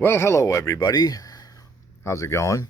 Well, hello everybody. How's it going?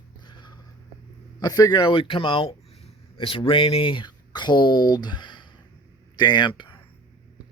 I figured I would come out. It's rainy, cold, damp,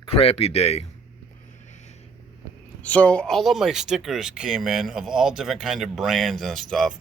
crappy day. So all of my stickers came in of all different kind of brands and stuff.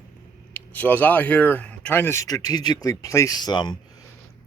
So I was out here trying to strategically place them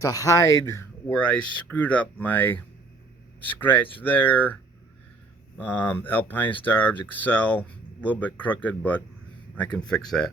to hide where I screwed up my scratch there. Alpine Stars, Excel, a little bit crooked, but I can fix that.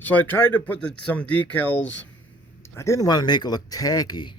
So I tried to put some decals. I didn't want to make it look tacky,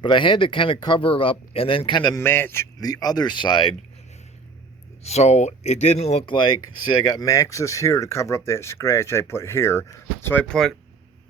but I had to kind of cover it up and then kind of match the other side. So it didn't look like, see, I got Maxis here to cover up that scratch I put here. So I put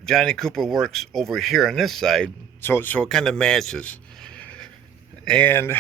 Johnny Cooper Works over here on this side. So it kind of matches. And,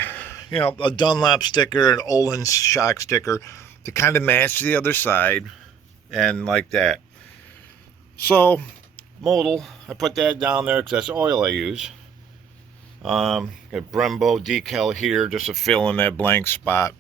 a Dunlop sticker, an Olin's shock sticker to kind of match the other side and like that. So modal, I put that down there because that's the oil I use. Got Brembo decal here just to fill in that blank spot.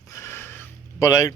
But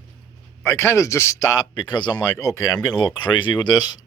I kind of just stopped because I'm like, okay, I'm getting a little crazy with this.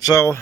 So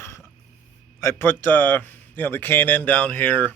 I put the Can-Am down here.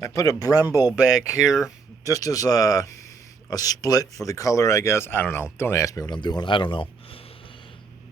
I put a Brembo back here just as a split for the color, I guess. I don't know. Don't ask me what I'm doing. I don't know.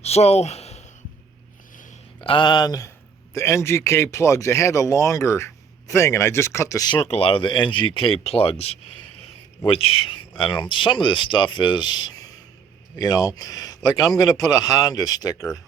So on the NGK plugs, it had a longer thing, and I just cut the circle out of the NGK plugs, which, I don't know, some of this stuff is, like I'm going to put a Honda sticker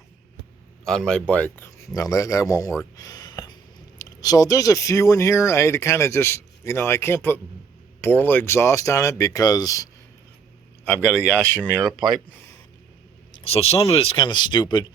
on my bike. No, that won't work. So there's a few in here. I had to kind of just, I can't put Borla exhaust on it because I've got a Yashimura pipe. So some of it's kind of stupid.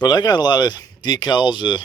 But I got a lot of decals,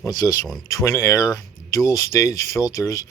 what's this one? Twin Air, dual stage filters.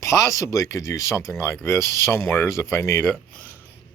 Possibly could use something like this somewheres if I need it.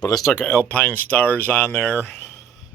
But I stuck Alpine Stars on there.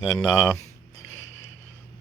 And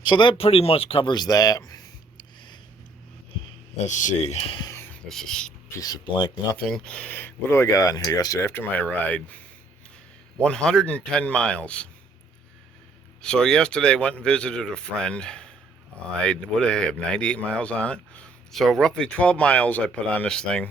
so that pretty much covers that. Let's see. This is a piece of blank nothing. What do I got on here yesterday after my ride? 110 miles. So yesterday I went and visited a friend. What did I have, 98 miles on it? So roughly 12 miles I put on this thing.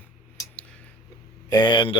And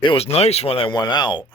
it was nice when I went out.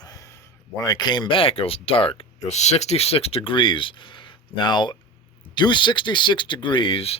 When I came back, it was dark. It was 66 degrees. Now, do 66 degrees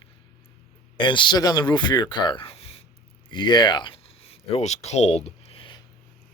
and sit on the roof of your car. Yeah, it was cold.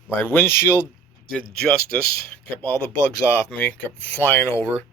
My windshield did justice, kept all the bugs off me, kept flying over.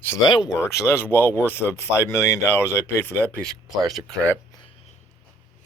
So that worked. So that's well worth the $5 million I paid for that piece of plastic crap.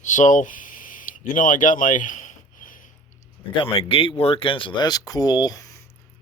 So, I got my gate working, so that's cool.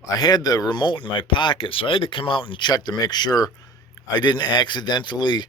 I had the remote in my pocket, so I had to come out and check to make sure I didn't accidentally,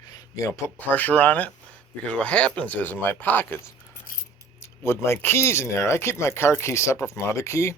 put pressure on it. Because what happens is in my pockets, with my keys in there, I keep my car key separate from my other key.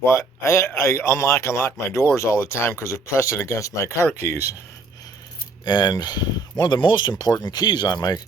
But I unlock and lock my doors all the time because they're pressing against my car keys. And one of the most important keys on my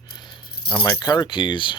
car keys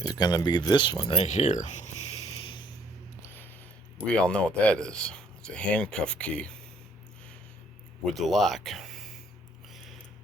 is going to be this one right here. We all know what that is. It's a handcuff key with the lock.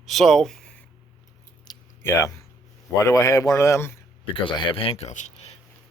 So, yeah. Why do I have one of them? Because I have handcuffs.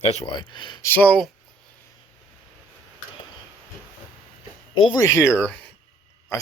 That's why. So, over here, I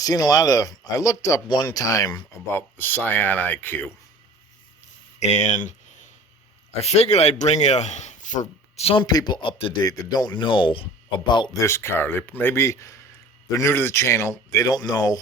looked up one time about Scion IQ. And I figured I'd bring you, for some people up to date that don't know about this car. Maybe they're new to the channel. They don't know,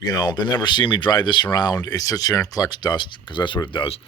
they never see me drive this around. It sits here and collects dust because that's what it does.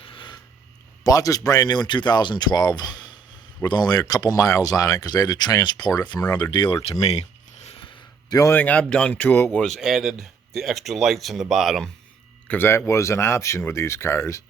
Bought this brand new in 2012 with only a couple miles on it because they had to transport it from another dealer to me. The only thing I've done to it was added the extra lights in the bottom because that was an option with these cars.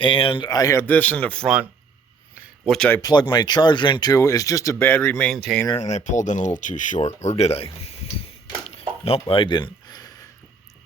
And I have this in the front, which I plug my charger into. It's just a battery maintainer, and I pulled in a little too short. Or did I? Nope, I didn't.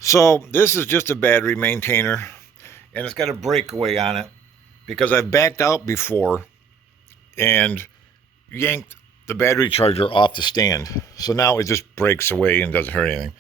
So this is just a battery maintainer, and it's got a breakaway on it because I've backed out before and yanked the battery charger off the stand. So now it just breaks away and doesn't hurt anything.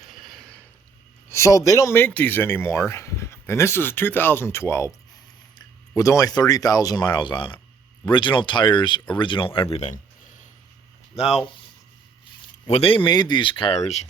So they don't make these anymore. And this is a 2012 with only 30,000 miles on it. Original tires, original everything. Now, when they made these cars,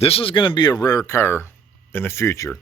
this is going to be a rare car in the future.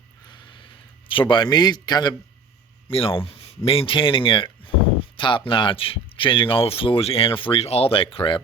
So by me kind of, maintaining it top notch, changing all the fluids, antifreeze, all that crap,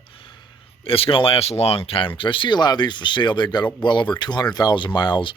it's going to last a long time. Because I see a lot of these for sale. They've got well over 200,000 miles.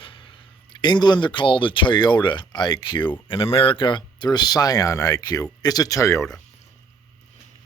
England, they're called a Toyota IQ. In America, they're a Scion IQ. It's a Toyota.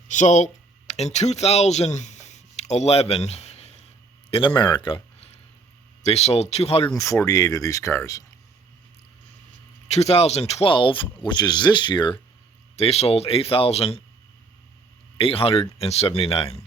So in 2011, in America, they sold 248 of these cars. 2012, which is this year, they sold 8,879.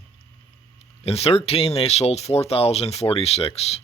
In 13, they sold 4,046.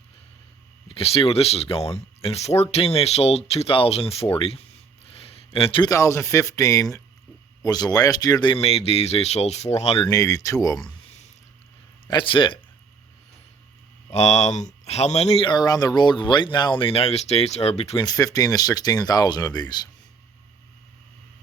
You can see where this is going. In 14, they sold 2,040. And in 2015 was the last year they made these. They sold 482 of them. That's it. How many are on the road right now in the United States? Are between 15 and 16,000 of these,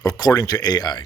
according to AI.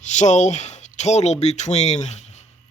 So total between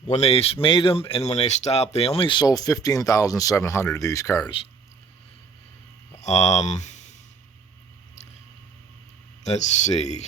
when they made them and when they stopped, they only sold 15,700 of these cars. Let's see.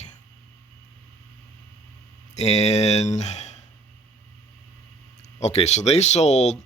Okay, so they sold,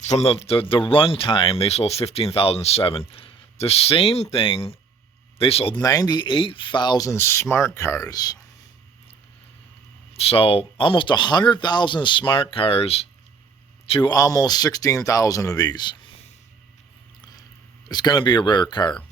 from the run time, they sold 15,007. The same thing, they sold 98,000 smart cars. So almost 100,000 smart cars to almost 16,000 of these. It's going to be a rare car.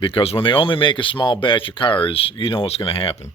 Because when they only make a small batch of cars, you know what's going to happen.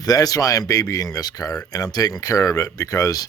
That's why I'm babying this car, and I'm taking care of it, because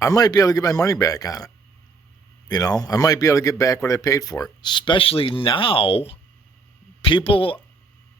I might be able to get my money back on it. I might be able to get back what I paid for it. Especially now, people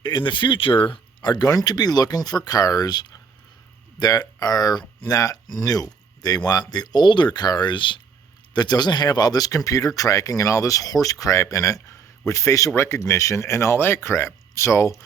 in the future are going to be looking for cars that are not new. They want the older cars that doesn't have all this computer tracking and all this horse crap in it with facial recognition and all that crap. So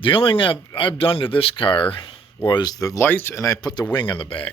the only thing I've done to this car was the lights, and I put the wing on the back.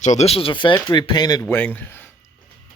So this is a factory painted wing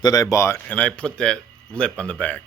that I bought, and I put that lip on the back.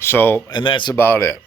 So, and that's about it.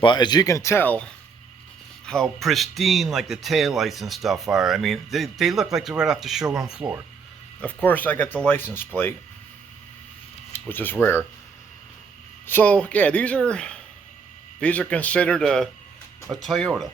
But as you can tell, how pristine like the taillights and stuff are. I mean, they look like they're right off the showroom floor. Of course, I got the license plate, which is rare. So yeah, these are considered a Toyota.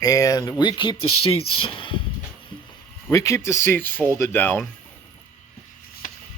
And we keep the seats folded down.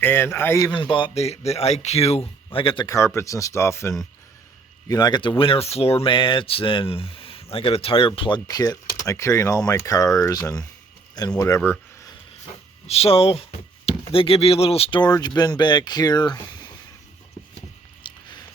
And I even bought the IQ. I got the carpets and stuff, and I got the winter floor mats, and I got a tire plug kit I carry in all my cars and whatever. So they give you a little storage bin back here,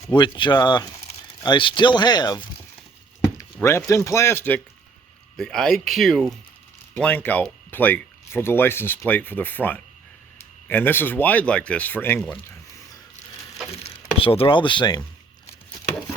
which I still have wrapped in plastic, the IQ blank out plate for the license plate for the front. And this is wide like this for England. So they're all the same.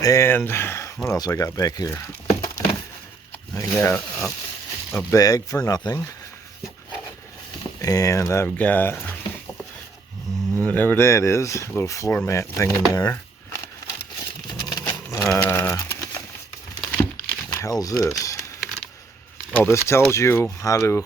And what else I got back here? I got a bag for nothing. And I've got whatever that is, a little floor mat thing in there. What the hell's this? Oh, this tells you how to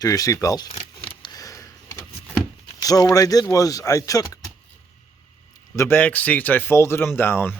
do your seatbelts. So what I did was I took the back seats, I folded them down,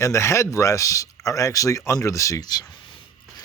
and the headrests are actually under the seats,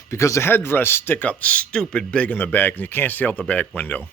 because the headrests stick up stupid big in the back and you can't see out the back window.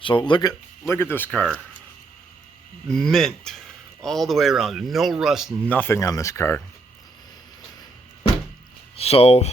So look at this car. Mint all the way around. No rust, nothing on this car. So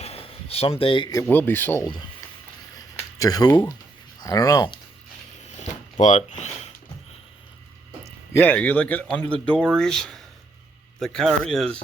someday it will be sold. To who? I don't know. But Yeah, you look at under the doors, the car is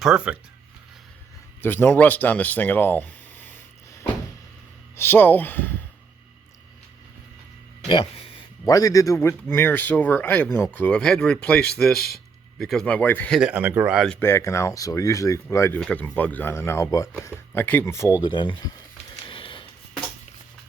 perfect. There's no rust on this thing at all. So, yeah, why they did the mirror silver, I have no clue. I've had to replace this because my wife hit it on the garage backing out. So usually what I do is got some bugs on it now, but I keep them folded in.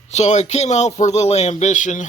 So I came out for a little ambition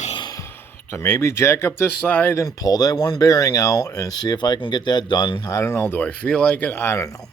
to maybe jack up this side and pull that one bearing out and see if I can get that done. I don't know. Do I feel like it? I don't know.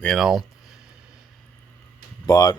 You know? But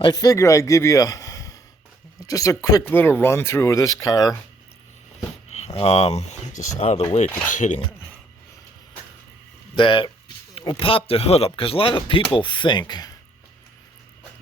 I figure I'd give you just a quick little run through of this car. Just out of the way, it keeps hitting it. That will pop the hood up, because a lot of people think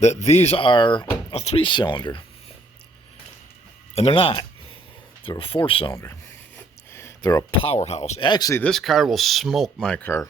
that these are a 3-cylinder. And they're not. They're a 4-cylinder. They're a powerhouse. Actually, this car will smoke my car.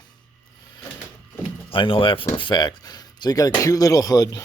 I know that for a fact. So you got a cute little hood,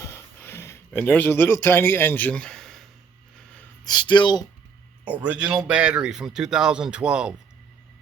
and there's a little tiny engine. Still original battery from 2012.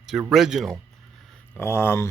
It's the original. But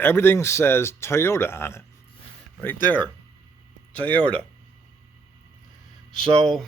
everything says Toyota on it. Right there. Toyota. So,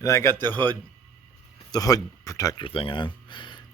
and I got the hood protector thing on.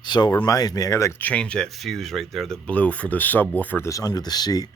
So it reminds me, I gotta change that fuse right there, the blue, for the subwoofer that's under the seat.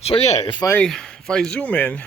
So yeah, if I zoom in,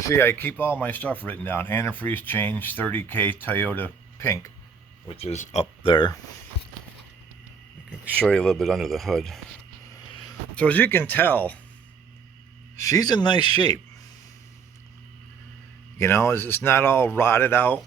see, I keep all my stuff written down. Antifreeze change, 30K Toyota pink, which is up there. I can show you a little bit under the hood. So as you can tell, she's in nice shape. You know, it's not all rotted out.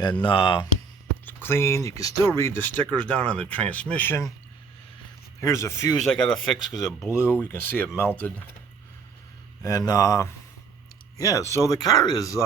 And it's clean. You can still read the stickers down on the transmission. Here's a fuse I gotta fix because it blew. You can see it melted. And yeah, so the car is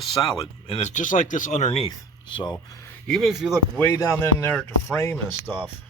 solid, and it's just like this underneath. So even if you look way down in there at the frame and stuff,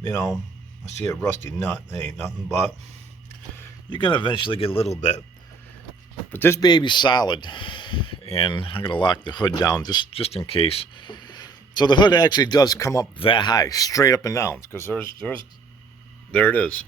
you know, I see a rusty nut. It ain't nothing, but you can eventually get a little bit. But this baby's solid, and I'm gonna lock the hood down just in case. So the hood actually does come up that high, straight up and down, because there it is.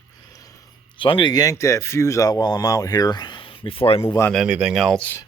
So I'm gonna yank that fuse out while I'm out here before I move on to anything else,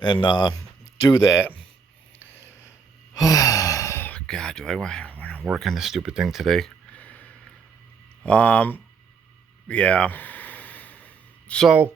and do that. God, do I want to work on this stupid thing today? Yeah. So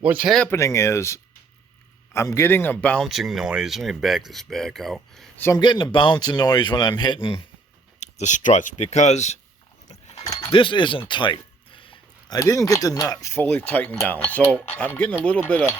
what's happening is I'm getting a bouncing noise. Let me back this back out. So I'm getting a bouncing noise when I'm hitting the struts because this isn't tight. I didn't get the nut fully tightened down. So I'm getting a little bit of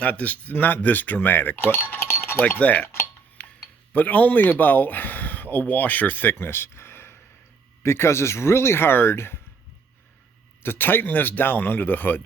not this dramatic, but like that. But only about a washer thickness, because it's really hard to tighten this down under the hood.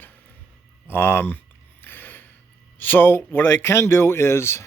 So what I can do is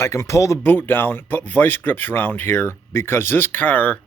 I can pull the boot down, put vice grips around here, because this car,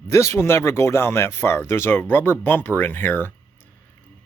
this will never go down that far. There's a rubber bumper in here,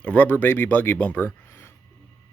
a rubber baby buggy bumper,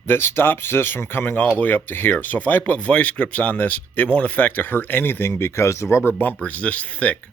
that stops this from coming all the way up to here. So if I put vice grips on this, it won't affect or hurt anything because the rubber bumper is this thick.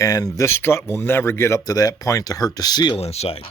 And this strut will never get up to that point to hurt the seal inside.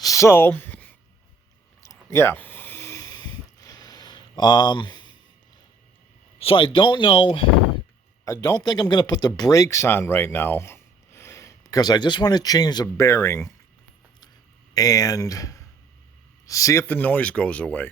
So, yeah. So I don't know. I don't think I'm going to put the brakes on right now, because I just want to change the bearing and see if the noise goes away.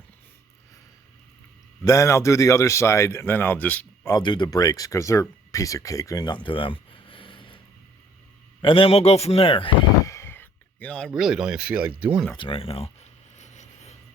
Then I'll do the other side, and then I'll do the brakes, because they're a piece of cake. There's nothing to them. And then we'll go from there. You know, I really don't even feel like doing nothing right now.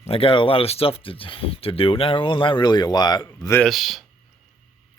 I got a lot of stuff to do. Not really a lot. This,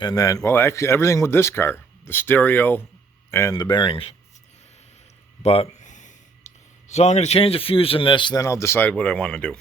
and then, well, actually everything with this car. The stereo and the bearings. But, so I'm going to change the fuse in this, then I'll decide what I want to do.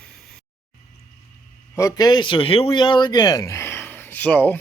Okay, so here we are again. So,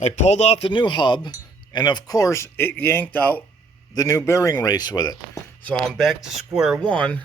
I pulled off the new hub, and of course, it yanked out the new bearing race with it. So I'm back to square one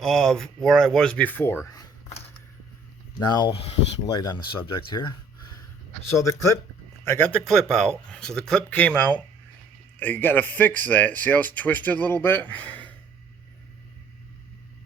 of where I was before. Now, some light on the subject here. So the clip, I got the clip out. So the clip came out. You got to fix that. See how it's twisted a little bit?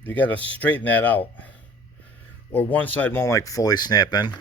You got to straighten that out. Or one side won't like fully snap in.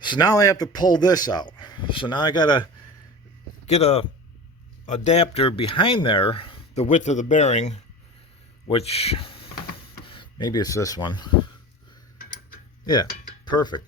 So now I have to pull this out. So now I got to get a adapter behind there, the width of the bearing, which maybe it's this one. Yeah, perfect.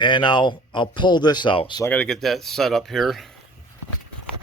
And I'll pull this out. So I got to get that set up here,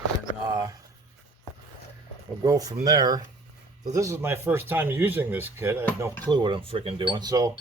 and we'll go from there. So this is my first time using this kit. I have no clue what I'm freaking doing. So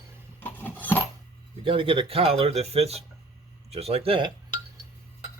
you got to get a collar that fits just like that,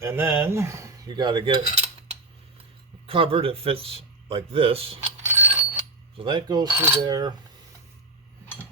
and then you got to get a cover that fits like this. So that goes through there,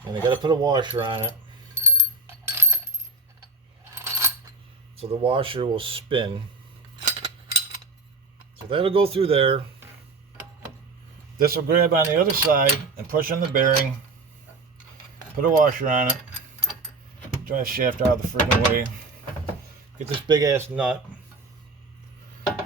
and you got to put a washer on it. So the washer will spin. So that'll go through there. This will grab on the other side and push on the bearing. Put a washer on it. Drive shaft out of the freaking way. Get this big ass nut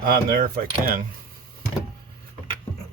on there if I can.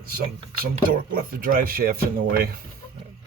Some torque left the drive shaft in the way.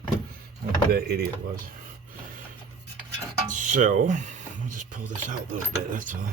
Who that idiot was. So I'll just pull this out a little bit, that's all.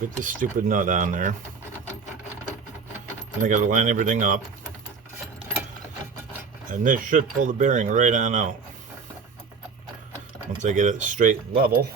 Put this stupid nut on there. Then I gotta line everything up. And this should pull the bearing right on out. Once I get it straight and level.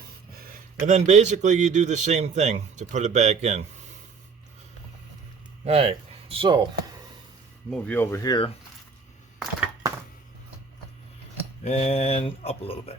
And then basically you do the same thing to put it back in. Alright, so move you over here. And up a little bit.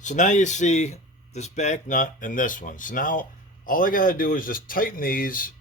So now you see this back nut and this one. So now all I gotta do is just tighten these,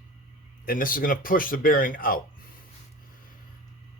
and this is gonna push the bearing out.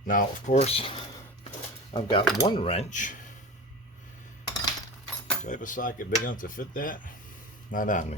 Now, of course, I've got one wrench. Do I have a socket big enough to fit that? Not on me.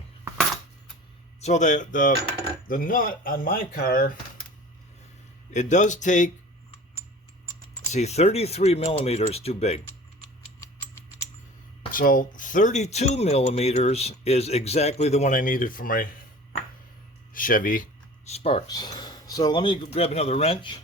So the nut on my car, it does take, see, 33 millimeters too big. So 32 millimeters is exactly the one I needed for my Chevy Sparks. So let me grab another wrench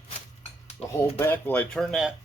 to hold back while I turn that.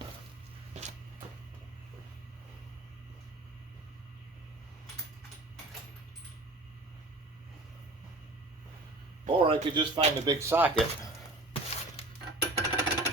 Or I could just find a big socket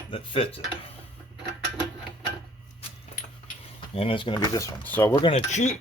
that fits it. And it's going to be this one. So we're going to cheat.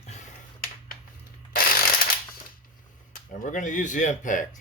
And we're going to use the impact.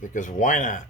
Because why not?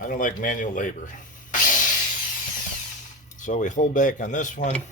I don't like manual labor. So we hold back on this one.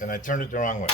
And I turned it the wrong way.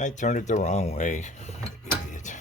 I turned it the wrong way. Idiot.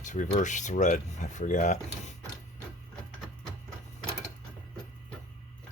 It's reverse thread. I forgot.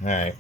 Alright.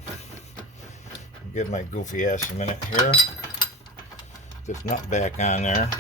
Give my goofy ass a minute here. Get this nut back on there.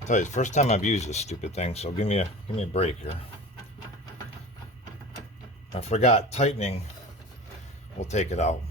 I'll tell you, it's the first time I've used this stupid thing, so give me a break here. I forgot tightening will take it out.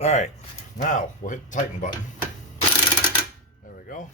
Alright, now we'll hit the tighten button. There we go.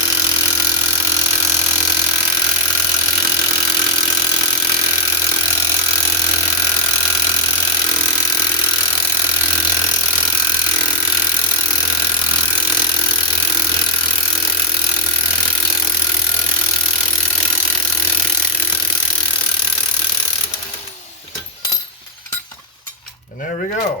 And there we go.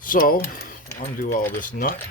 So, undo all this nut.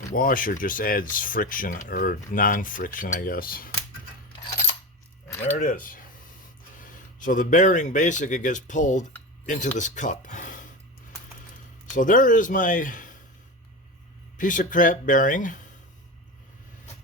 The washer just adds friction, or non-friction, I guess. And there it is. So the bearing basically gets pulled into this cup. So there is my piece of crap bearing.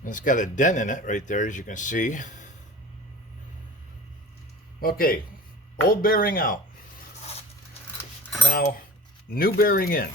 And it's got a dent in it right there, as you can see. Okay, old bearing out. Now, new bearing in.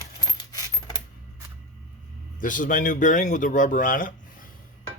This is my new bearing with the rubber on it. I'm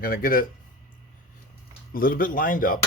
going to get it a little bit lined up.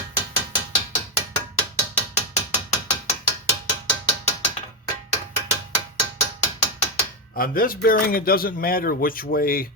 On this bearing, it doesn't matter which way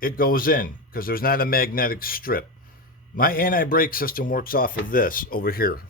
it goes in because there's not a magnetic strip. My anti-brake system works off of this over here.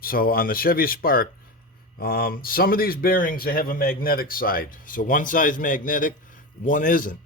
So on the Chevy Spark, some of these bearings, they have a magnetic side. So one side's magnetic, one isn't.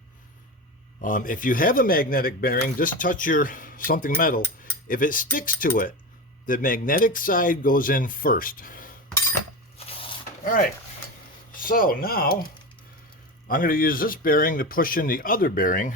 If you have a magnetic bearing, just touch your something metal. If it sticks to it, the magnetic side goes in first. All right, so now I'm going to use this bearing to push in the other bearing.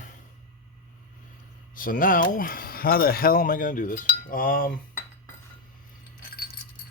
So now, how the hell am I going to do this? So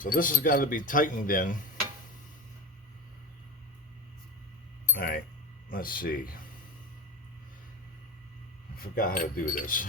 this has got to be tightened in. All right, let's see. I forgot how to do this.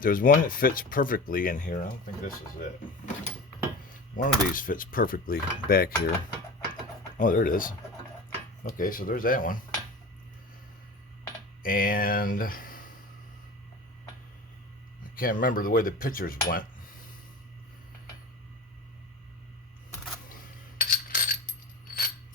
There's one that fits perfectly in here. I don't think this is it. One of these fits perfectly back here. Oh, there it is. Okay, so there's that one. And I can't remember the way the pictures went.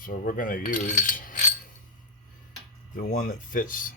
So we're going to use the one that fits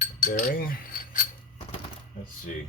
the bearing. Let's see.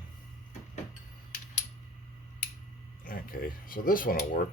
Okay, so this one will work.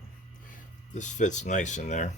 This fits nice in there.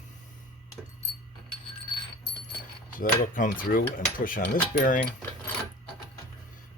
So that'll come through and push on this bearing.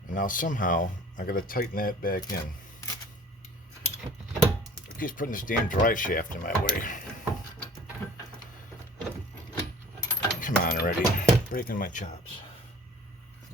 And now somehow I gotta tighten that back in. It keeps putting this damn drive shaft in my way. Come on already. Breaking my chops.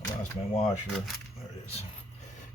I lost my washer. There it is.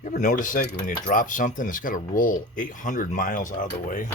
You ever notice that when you drop something, it's got to roll 800 miles out of the way?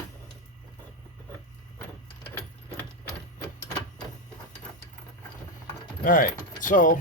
All right, so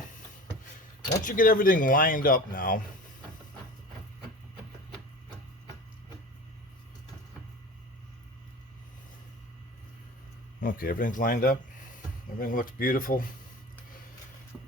once you get everything lined up now, okay, everything's lined up. Everything looks beautiful.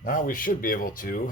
Now we should be able to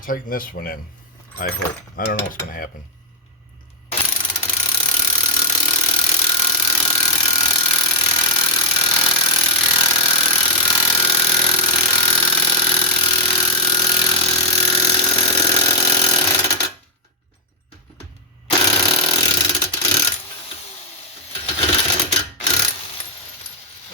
tighten this one in, I hope. I don't know what's going to happen.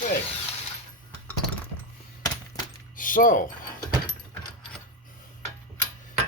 Okay. So,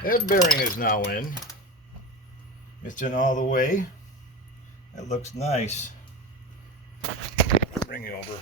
that bearing is now in. It's in all the way. It looks nice. Bring it over.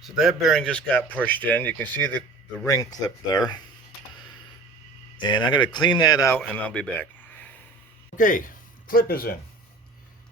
So that bearing just got pushed in. You can see the ring clip there. And I'm going to clean that out and I'll be back. Okay, clip is in.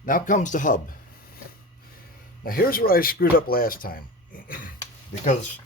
Now comes the hub. Now here's where I screwed up last time. because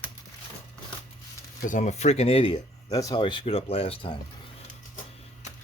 I'm a freaking idiot. That's how I screwed up last time.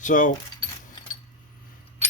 So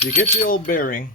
you get the old bearing.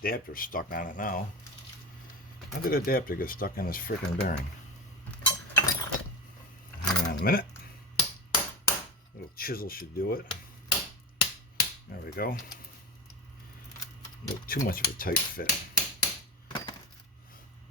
The adapter's stuck on it now. How did the adapter get stuck in this freaking bearing? Hang on a minute. A little chisel should do it. There we go. A little too much of a tight fit.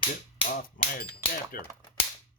Get off my adapter.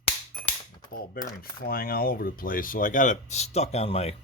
The ball bearing's flying all over the place, so I got it stuck on my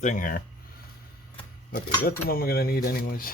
thing here. Okay, that's the one we're gonna need anyways.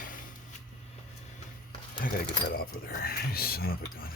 I gotta get that off of there. You son of a gun.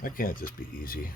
Why can't it just be easy?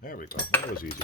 There we go. That was easy.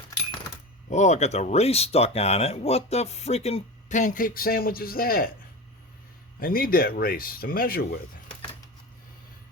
Oh, I got the race stuck on it. What the freaking pancake sandwich is that? I need that race to measure with.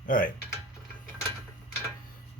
All right.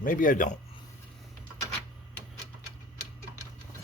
Maybe I don't.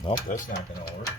Nope, that's not going to work.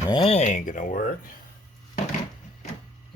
That ain't going to work.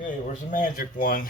Okay, where's the magic one?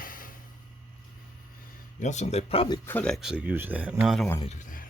You know something, they probably could actually use that. No, I don't want to do that.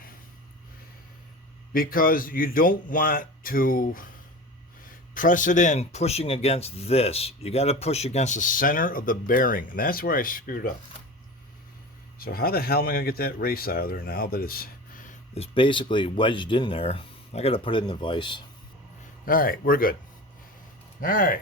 Because you don't want to press it in pushing against this. You got to push against the center of the bearing, and that's where I screwed up. So how the hell am I going to get that race out of there now that it's basically wedged in there? I got to put it in the vise. All right, we're good. All right,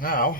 now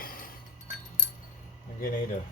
I'm going to need a...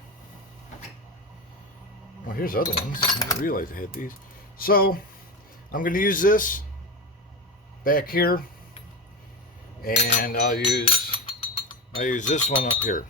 Oh, here's other ones. I didn't realize I had these. So I'm going to use this back here, and I'll use this one up here.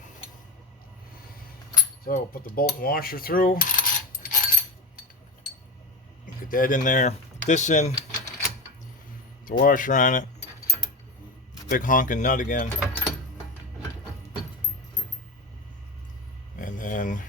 So I'll put the bolt and washer through. Get that in there. Put this in. The washer on it. Big honking nut again. And then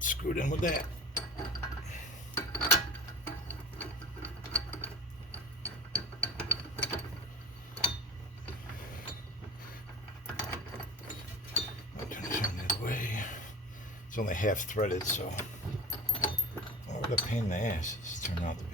screw it in with that. I'll turn the other way. It's only half threaded, so what a pain in the ass this turned out to be.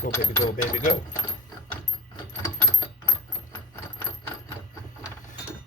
Go, baby, go, baby, go.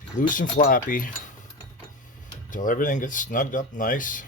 Be loose and floppy until everything gets snugged up nice.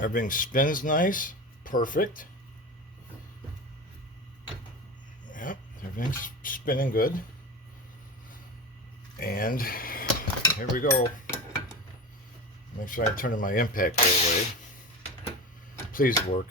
Everything spins nice. Perfect. Yep, everything's spinning good. And here we go. Make sure I turn in my impact the way. Please work.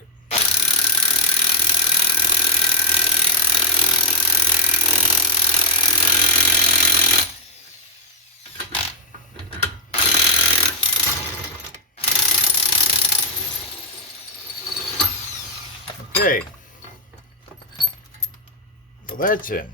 Okay, so that's in.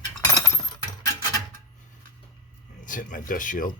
Let's hit my dust shield.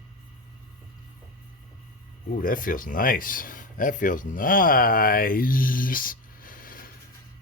Ooh, that feels nice. That feels nice.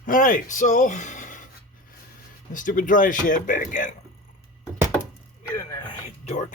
All right, so the stupid dry shaft back in. Get in there, you dork.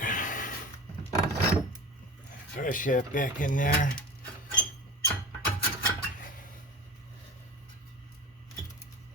Dry shaft back in there.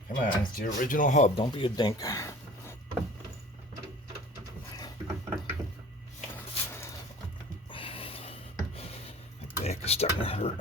Come on, it's the original hub. Don't be a dink. My back is starting to hurt.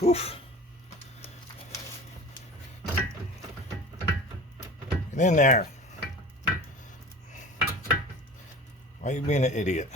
Whew. Get in there. Why are you being an idiot?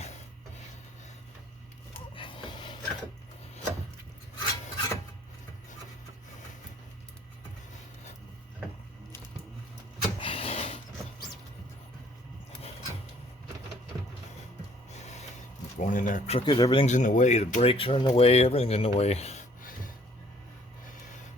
Going in there crooked, everything's in the way, the brakes are in the way, everything's in the way.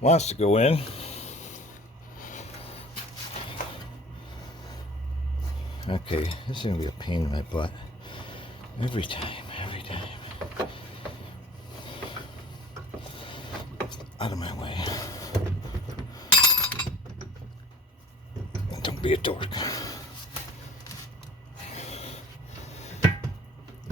Wants to go in. Okay, this is gonna be a pain in my butt. Every time. Out of my way. Don't be a dork.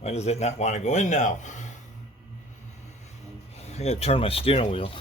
Why does it not want to go in now? I gotta turn my steering wheel.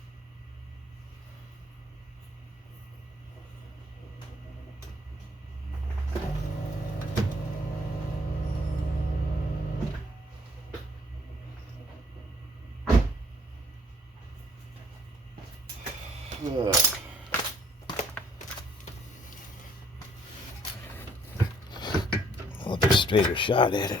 I'll just straighter shot at it.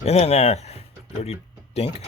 Get in there, dirty dink.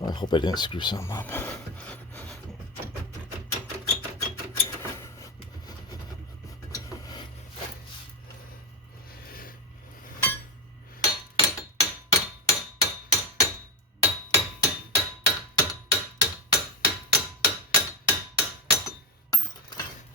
I hope I didn't screw something up.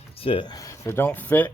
That's it. If it don't fit,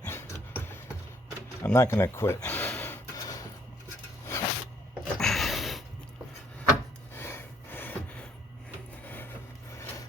I'm not going to quit.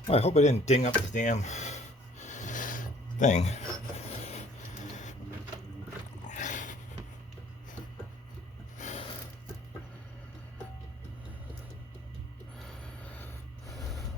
Well, I hope I didn't ding up the damn thing.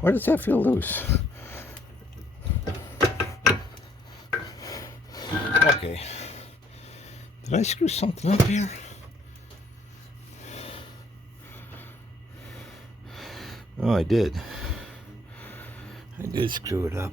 Why does that feel loose? Okay. Did I screw something up here? Oh, I did. I did screw it up.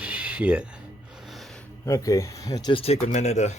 Shit. Okay, let's just take a minute of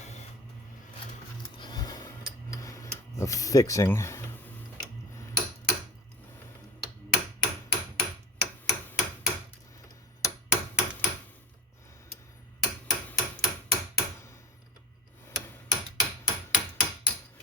fixing.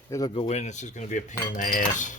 It'll go in. This is going to be a pain in the ass.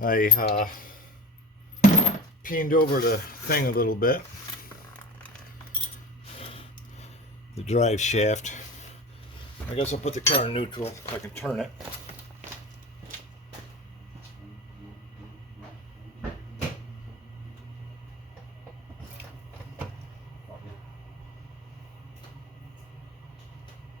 I peened over the thing a little bit. The drive shaft. I guess I'll put the car in neutral if I can turn it.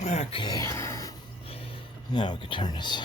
Okay, now we can turn this.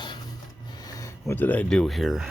What did I do here?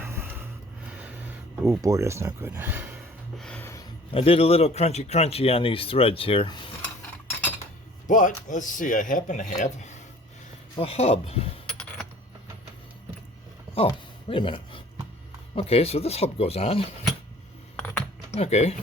Oh boy, that's not good. I did a little crunchy on these threads here. But, let's see, I happen to have a hub. Oh, wait a minute. Okay, so this hub goes on. Okay.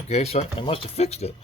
Okay, so I must have fixed it.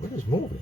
What is moving?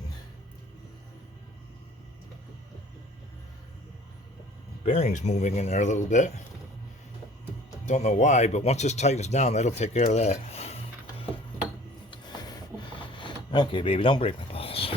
Bearing's moving in there a little bit. Don't know why, but once this tightens down, that'll take care of that. Okay, baby, don't break my balls.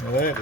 Now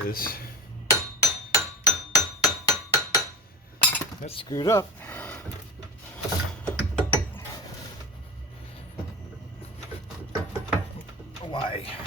that's screwed up.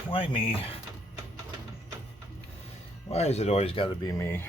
Why me? Why is it always got to be me?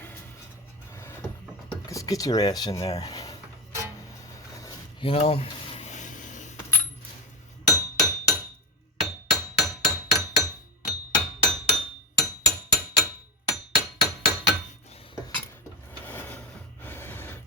Just get your ass in there. You know?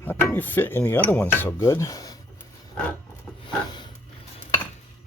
How come you fit in the other one so good?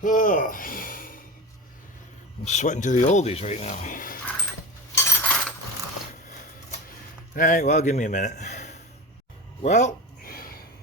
Ugh. I'm sweating to the oldies right now. Alright, well, give me a minute. Well,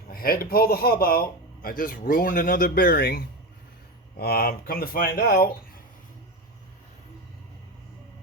I had to pull the hub out. I just ruined another bearing. Come to find out,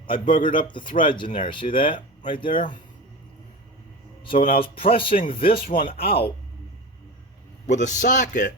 I boogered up the threads in there. See that right there? So when I was pressing this one out with a socket,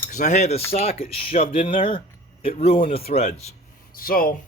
because I had a socket shoved in there, it ruined the threads. So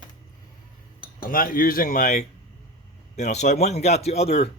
I'm not using my, so I went and got the other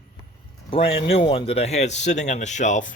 brand new one that I had sitting on the shelf.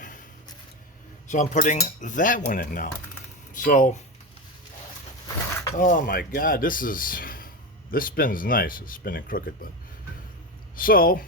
So I'm putting that one in now. So, oh my God, this spins nice. It's spinning crooked, but. So,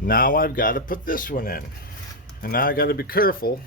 now I've got to put this one in. And now I got to be careful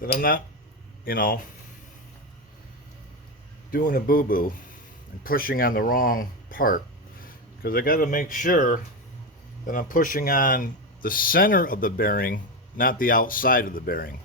that I'm not, doing a boo-boo and pushing on the wrong part, because I got to make sure that I'm pushing on the center of the bearing, not the outside of the bearing.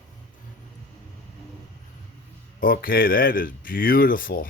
Okay, that is beautiful.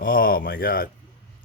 Oh my God.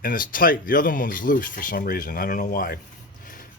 And it's tight. The other one's loose for some reason. I don't know why.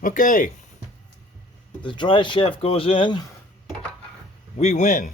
Okay. The drive shaft goes in. We win.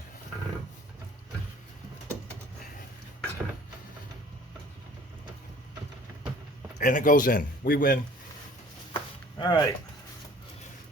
And it goes in. We win. All right.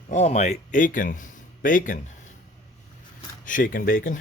Oh, my aching bacon. Shaking bacon.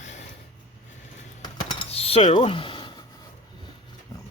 So, I'll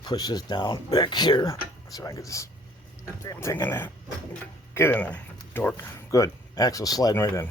push this down back here so I can get this damn thing in there. Get in there, dork. Good. Axle's sliding right in.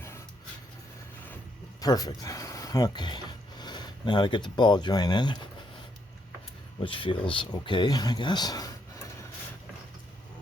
Perfect. Okay. Now to get the ball joint in, which feels okay, I guess.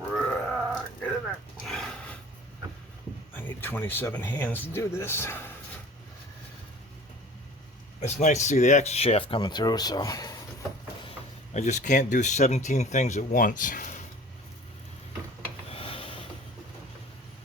Get in there. I need 27 hands to do this. It's nice to see the axle shaft coming through, so I just can't do 17 things at once.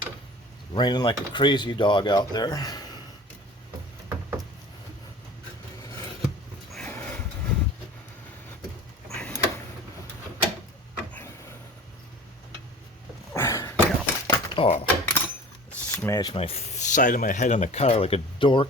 It's raining like a crazy dog out there. Oh, smashed my side of my head on the car like a dork.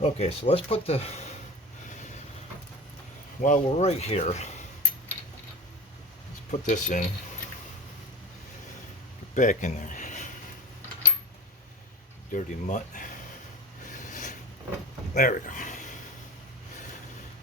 Okay, so let's put the, while we're right here, let's put this in. Get back in there. Dirty mutt. There we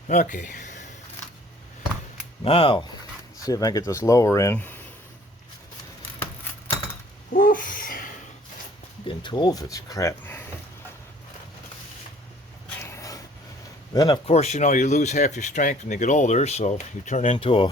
go. Okay. Now, let's see if I can get this lower in. Woof. I'm getting too old for this crap. Then, of course, you know, you lose half your strength when you get older, so you turn into a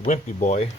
wimpy boy.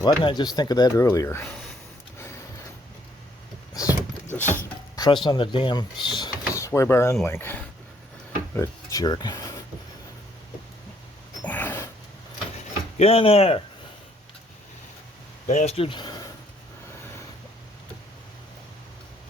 Why didn't I just think of that earlier? Just press on the damn sway bar end link. What a jerk. Get in there, bastard.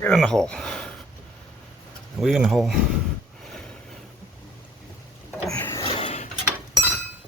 Get in the hole. We in the hole.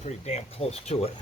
Pretty damn close to it.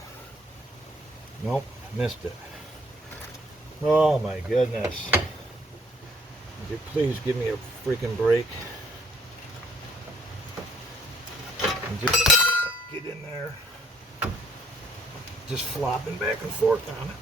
Nope, missed it. Oh my goodness. Would you please give me a freaking break? And just get in there. Just flopping back and forth on it.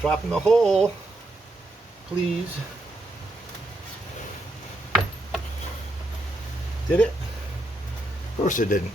Dropping the hole. Please. Did it? Of course it didn't.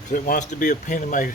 Because it wants to be a pain in my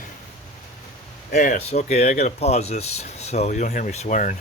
ass. Okay, I gotta pause this so you don't hear me swearing.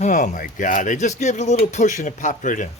Oh my God, I just gave it a little push and it popped right in.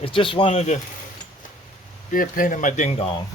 It just wanted to be a pain in my ding dong.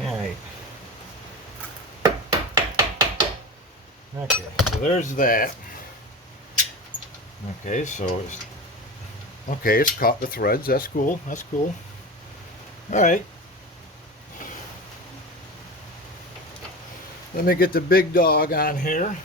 Alright. Okay, so there's that. Okay, so it's caught the threads. That's cool. That's cool. All right. Let me get the big dog on here.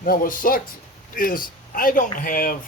Now, what sucks is I don't have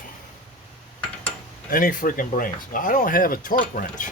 any freaking brains. Now, I don't have a torque wrench.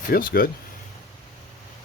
Feels good.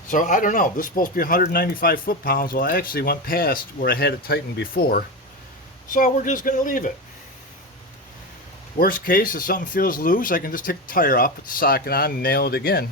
So I don't know. This is supposed to be 195 foot-pounds. Well, I actually went past where I had it tightened before. So we're just going to leave it. Worst case, if something feels loose, I can just take the tire off, put the socket on, and nail it again.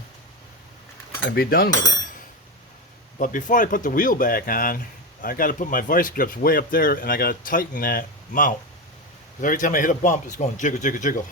And be done with it. But before I put the wheel back on, I got to put my vice grips way up there, and I got to tighten that mount. Because every time I hit a bump, it's going jiggle, jiggle, jiggle.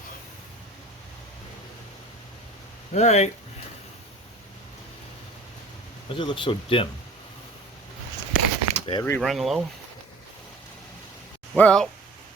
All right. Why does it look so dim? Battery running low? Well,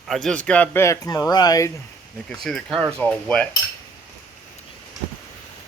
I just got back from a ride. You can see the car's all wet.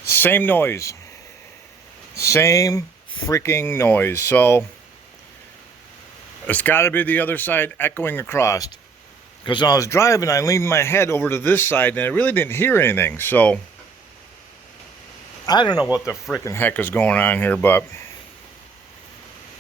Same noise. Same freaking noise. So, it's got to be the other side echoing across. Because when I was driving, I leaned my head over to this side and I really didn't hear anything. So, I don't know what the frickin' heck is going on here, but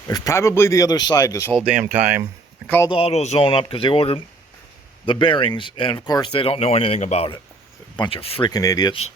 there's probably the other side this whole damn time. I called AutoZone up because they ordered the bearings, and of course they don't know anything about it. A bunch of freaking idiots.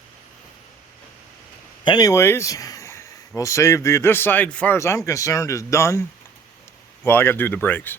Anyways, we'll save this side, as far as I'm concerned, is done. Well, I got to do the brakes,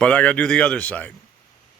but I got to do the other side,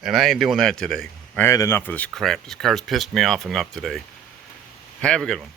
and I ain't doing that today. I had enough of this crap. This car's pissed me off enough today. Have a good one.